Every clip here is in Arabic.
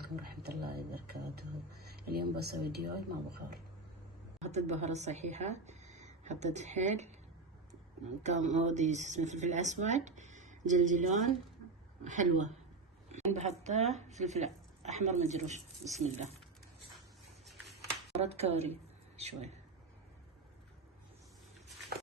عليكم ورحمة الله وبركاته. اليوم بسوي دياي مع بخار. حطيت بهارات صحيحة، حطيت فحل، كم هودي اسمه فلفل أسود، جلجلان، حلوة. بحط فلفل أحمر مجروش. بسم الله. بهارات كاري شوي،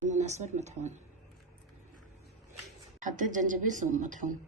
كمون أسود مطحون، حطيت جنجبيل ثوم مطحون،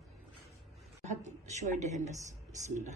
بحط شوي دهن بس. بسم الله.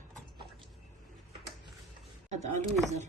بحط آلو وزر،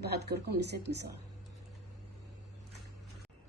بحط كركم، نسيت مسوي.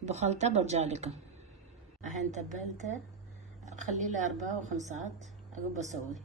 بخلطه برجع لكم. الحين تبلته، اخليه له 4 أو 5 ساعات عقب بسوي.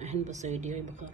الحين بسوي دياي بخار.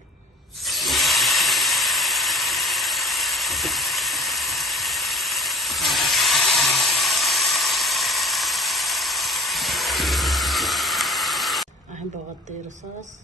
الحين بغطي رصاص،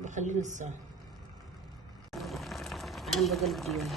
بخليه نص ساعة. الحين بقلب دياي.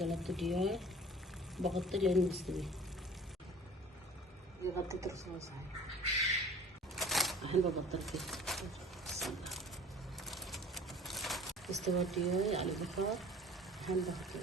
قلبت دياي، بغطي لين يستوي. غطيت الرصاص هاي. الحين ببطل فيه. بسم الله. استوى الدياي على البخار. الحين بغطي.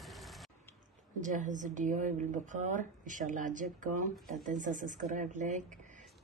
جهز الدياي بالبخار. ان شاء الله عجبكم. لا تنسى سبسكرايب، لايك.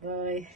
باي.